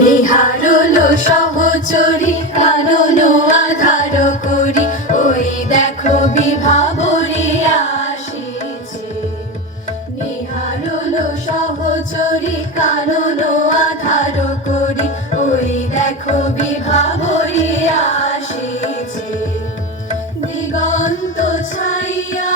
নিহারলো সহচরী কানন আধার করি, ওই দেখো বিভাবরী আসিছে। নিহারলো সহচরী কানন আধার করি, ওই দেখো বিভাবরী আসিছে। দিগন্ত ছাইয়া,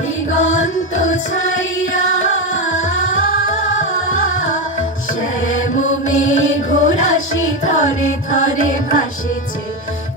দিগন্ত ছাইয়া ঘোরাশি থরে থরে ভাসিছে।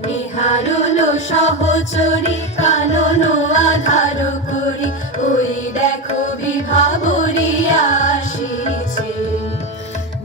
নিহারলো সহচরী কানন আধার করি, ওই দেখো বিভাবরী আসিছে।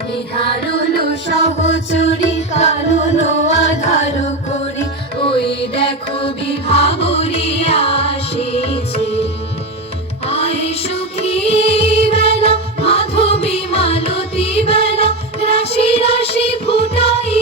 নিহারলো সহচরী কানন আধার করি, ওই দেখো বিভাবরী আসিছে। আয় সখী বেলা মাধবী মালতী বেলা, রাশি রাশি ফুটাই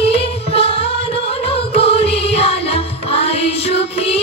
কানন করিয়ালা। আয় সখী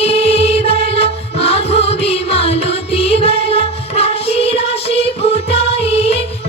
বেলা মাধবী মালতী বেলা, রাশি রাশি ফুটাই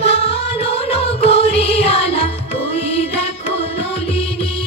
কানন করিয়ালা। ওই দেখো নলিনী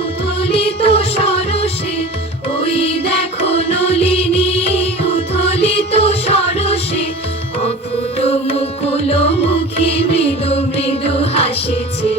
উথলিত সরসে, ওই দেখো নলিনী উথলিত সরসে। অফুট মুকুল মুখী মৃদু মৃদু হাসিছে।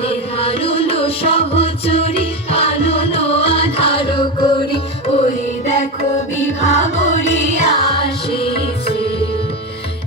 নিহারলো সহচরী কানন আধার করি, ওই দেখো বিভাবরী আসিছে।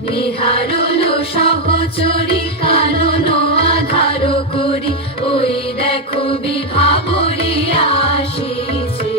নিহারলো সহচরী কানন আধার করি, ওই দেখো বিভাবরী আসিছে।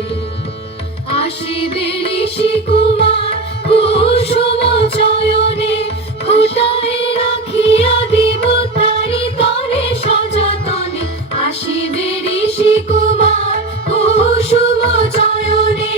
আসিবে ঋষি কুমার কুসুম চয়নে, ফোটায় রাখিয়া দিব তারি তরে সযতনে। আসিবে ঋষি কুমার কুসুম চয়নে,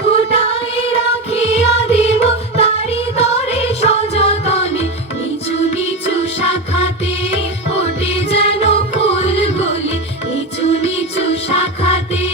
ফোটায় রাখিয়া দিব তারি তরে সযতনে। নিচু নিচু শাখাতে ফোটে যেন ফুলগুলি, নিচু নিচু শাখাতে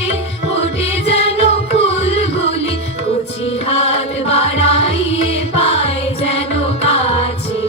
ফোটে যেন ফুলগুলি। কচি হাত বাড়াইয়ে পায় যেন কাছে।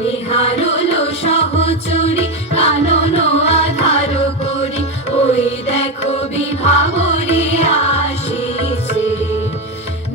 নিহারলো সহচরী কানন আধার করি, ওই দেখো বিভাবরী আসিছে।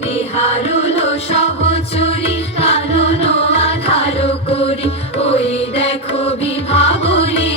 নিহারলো সহচরী কানন আধার করি, ওই দেখো বিভাবরী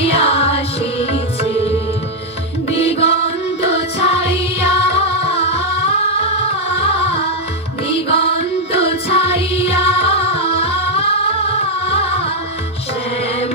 আসিছে। দিগন্ত ছাইয়া, দিগন্ত ছাইয়া শ্যাম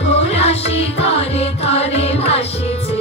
ঘোরাশি থরে থরে ভাসিছে।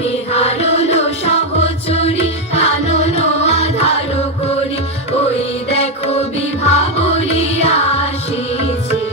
নিহারলো সহচরী কানন আধার করি, ওই দেখো বিভাবরী আসিছে।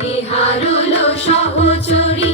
নিহারলো সহচরী